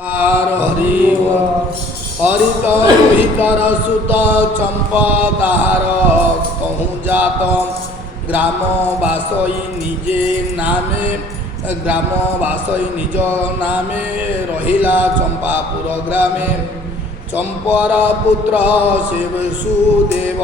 हरि हरित रोहितर सुत चंपा ताहार कहूँ जात ग्राम बासई निजे नामे ग्राम बासई निज नामे रहिला चंपापुर ग्रामे चंपर पुत्र शिवसुदेव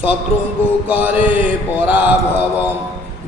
शत्रुଙ୍କୁ करे पराभव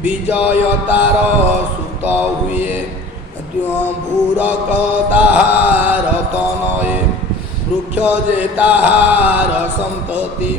विजयतार सुत हुए भूरक ताहार तनये वृक्ष जे ताहार संतति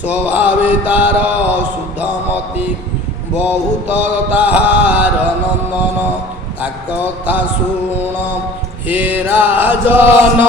स्वभावे तार शुद्धमति बहुत ताहार नंदन कथा शुण हे राजन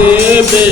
एबे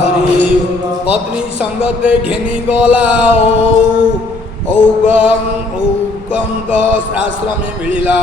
हरि पत्नी संगते घेनी गला औगंग आश्रमे मिलिला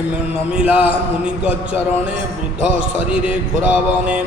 नमिला मुनि चरणे वृद्ध शरीर घोरावने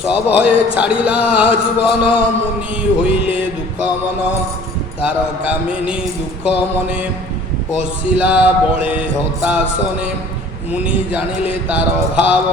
सभये छाड़िला जीवन मुनि होइले दुख मन तार कामिनी दुख मने पशिला बड़े हताशने मुनि जानिले तार भाव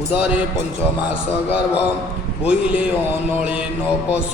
उदरे पंचमास गर्भ बोइले अनले नपस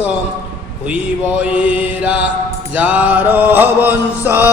होइब एरा जार वंश।